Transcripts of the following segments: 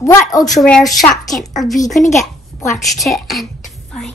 What ultra rare Shopkin are we gonna get? Watch to end to find.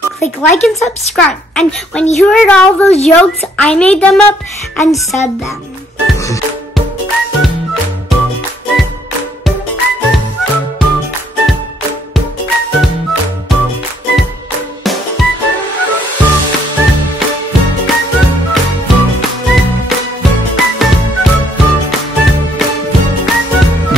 Click like and subscribe. And when you heard all those jokes, I made them up and said them.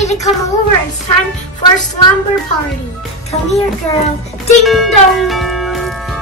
To come over. It's time for a slumber party. Come here, girl. Ding dong.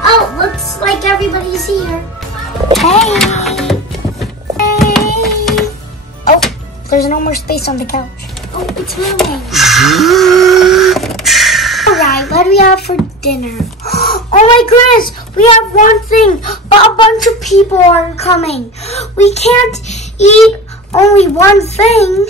Oh, looks like everybody's here. Hey. Hey. Oh, there's no more space on the couch. Oh, it's moving. Alright, what do we have for dinner? Oh my goodness, we have one thing, but a bunch of people are coming. We can't eat only one thing.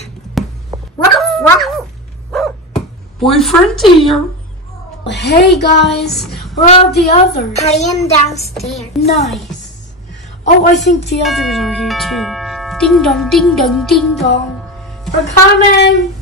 Boyfriend's here. Hey guys, where are the others? Hiding downstairs. Nice. Oh, I think the others are here too. Ding dong, ding dong, ding dong. We're coming.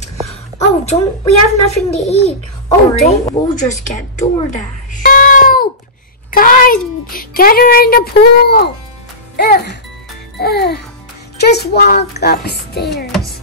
Oh, we have nothing to eat. Oh, We'll just get DoorDash. Help! Guys, get her in the pool. Just walk upstairs.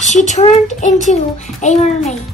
She turned into a mermaid.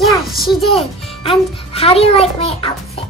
Yeah, she did. And how do you like my outfit?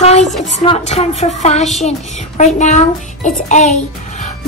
Guys, it's not time for fashion. Right now, it's a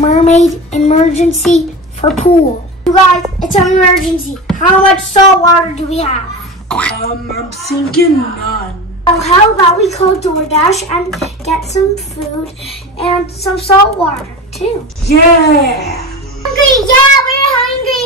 mermaid emergency for pool. You guys, it's an emergency. How much salt water do we have? I'm thinking none. Well, how about we call DoorDash and get some food and some salt water, too? Yeah! Hungry, yeah, we're hungry.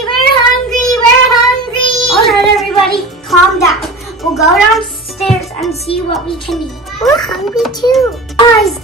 All right, everybody, calm down. We'll go downstairs and see what we can eat. We're hungry, too. Guys,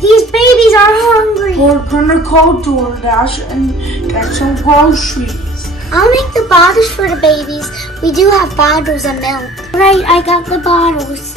these babies are hungry. We're gonna call DoorDash and get some groceries. I'll make the bottles for the babies. We do have bottles of milk. Right, I got the bottles.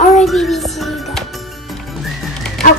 All right, babies, here you go. Oh,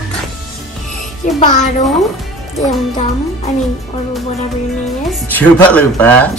your bottle, or whatever your name is. Chupa Lupa.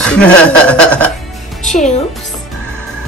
Choops,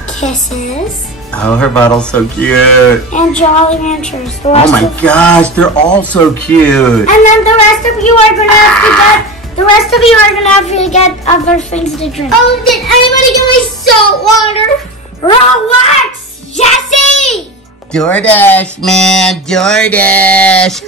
Kisses. Oh, her bottle's so cute. And Jolly Ranchers. Oh my gosh, they're all so cute. And then the rest of you are gonna have to get. The rest of you are gonna have to get other things to drink. Oh, did anybody get my salt water? Relax, Jesse! DoorDash, man, DoorDash.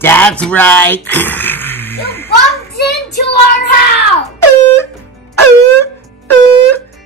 That's right. You bumped into our house.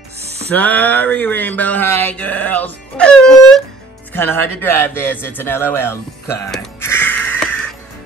Sorry, Rainbow High girls. It's kind of hard to drive this. It's an LOL car.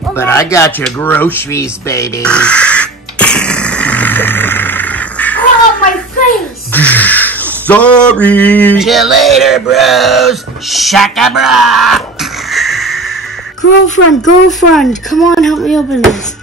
But I got your groceries, baby. Oh, my face. Sorry. See you later, bros. Shaka bra. Girlfriend, come on, help me open this.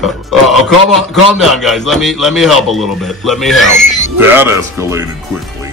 Calm down, guys. Let me help a little bit. Let me help. That escalated quickly.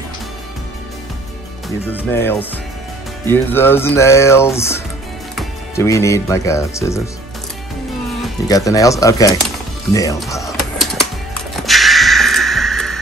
Use those nails. Use those nails. Do we need like a scissors? You got the nails? Okay. Nail power.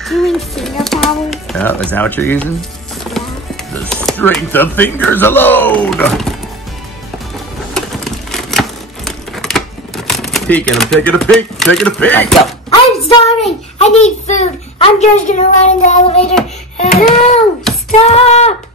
You mean finger power? Oh, is that what you're using? Yeah. The strength of fingers alone. Peeking, I'm taking a peek. Taking a peek. Right, go. I'm starving. I need food. I'm just gonna run in the elevator. No, stop.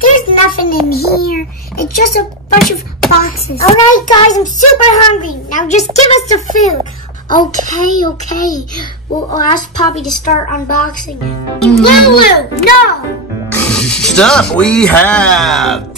There's nothing in here. It's just a bunch of boxes. All right, guys, I'm super hungry. Now just give us the food. Okay. We'll ask Poppy to start unboxing it. Lulu, no. Stop. We have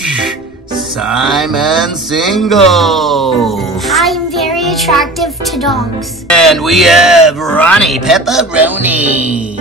Simon Single. I'm very attractive to dogs. And we have Ronnie Pepperoni.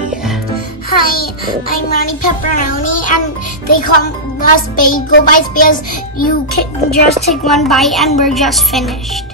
Hi, I'm Ronnie Pepperoni, and they call us Bagel Bites because you can just take one bite and we're just finished.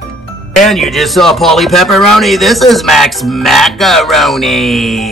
And you just saw Paulie Pepperoni. This is Max Macaroni.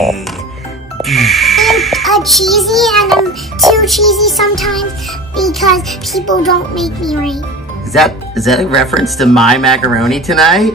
I'm cheesy and I'm too cheesy sometimes because people don't make me right. Is that a reference to my macaroni tonight?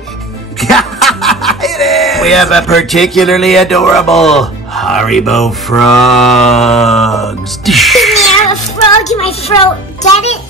It is! We have a particularly adorable Haribo frogs. Give me a frog in my throat. Get it?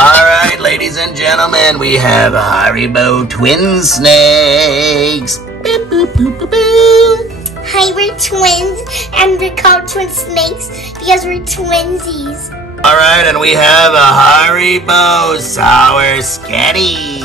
Alright, ladies and gentlemen, we have Haribo twin snakes. Boop, boop, boop, boop, boop. Hi, we're twins, and we're called twin snakes because we're twinsies. Alright, and we have a Haribo sour sketty.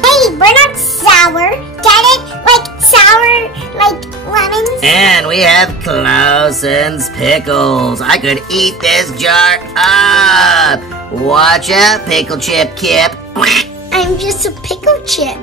Hey, we're not sour. Get it? Like sour, like lemons? And we have Clausen's pickles. I could eat this jar up. Watch out, pickle chip Kip. I'm just a pickle chip.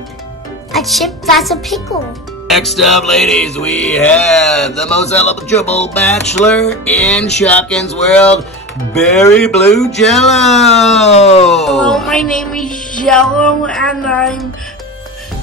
A chip that's a pickle. Next up, ladies, we have the most eligible bachelor in Shopkins world, Berry Blue Jello. Hello, my name is Jello, and I'm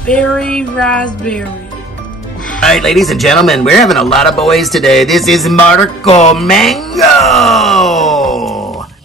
Berry Raspberry. Alright, ladies and gentlemen, we're having a lot of boys today. This is Marco Mango.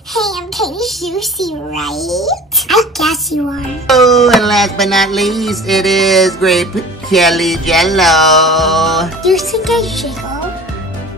Hey, I'm kind of juicy, right? I guess you are. Oh, and last but not least, it is Grape Jelly Jello. Do you think I jiggle?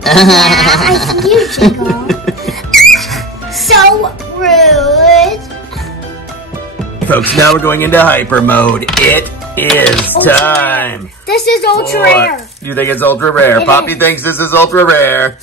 Yeah, I think you jiggle. So rude. Folks, now we're going into hyper mode. It is time. This is ultra rare. You think it's ultra rare? Poppy thinks this is ultra rare.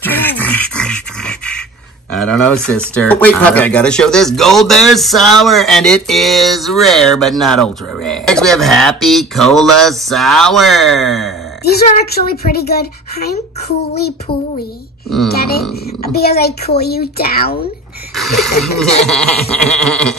I don't know, sister. Wait, Poppy, I gotta show this. Gold Bear Sour, and it is rare, but not ultra rare. Next, we have Happy Cola Sour. These are actually pretty good. I'm Cooly Pooly. Get it? Because I cool you down.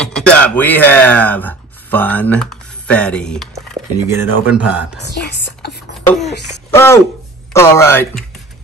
Next up, we have Funfetti. Can you get it open, Pop? Yes, of course. Oh, all right.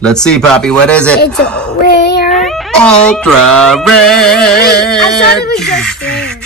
Let's see, Poppy. What is it? It's rare. Ultra rare. I thought it was just rare.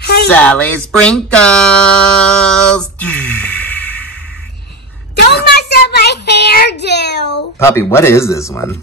Hey, Sally Sprinkles. don't mess up my hairdo. Poppy, what is this one?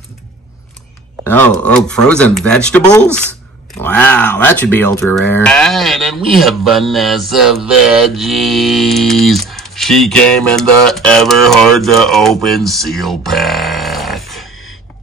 Oh, frozen vegetables? Wow, that should be ultra rare. Alright, and we have Vanessa Veggies. She came in the ever hard to open seal pack.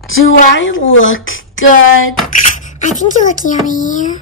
Do I look good? I think you look yummy.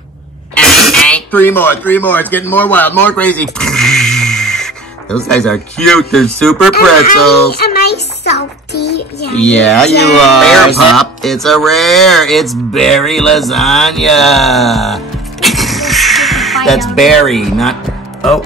Three more. It's getting more wild, more crazy. Those guys are cute. They're super pretzels. Am I salty? Yeah, you are. Rare, Pop. It's a rare. It's berry lasagna. That's berry, not... Oh,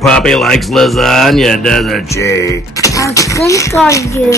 Poppy likes lasagna, doesn't she? I think I do.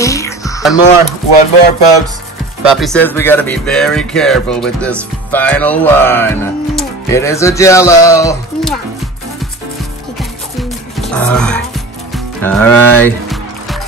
One more, folks. Poppy says we gotta be very careful with this final one. It is a Jello. Yeah. You gotta see. Alright.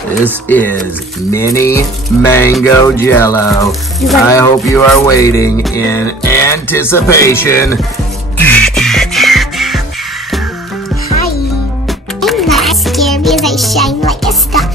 This is mini mango Jello. I hope you are waiting in anticipation. Hi. I'm not scared because I shine like a star.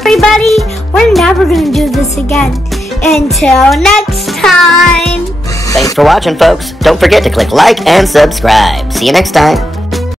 Everybody, we're never gonna do this again. Until next time. Thanks for watching, folks. Don't forget to click like and subscribe. See you next time.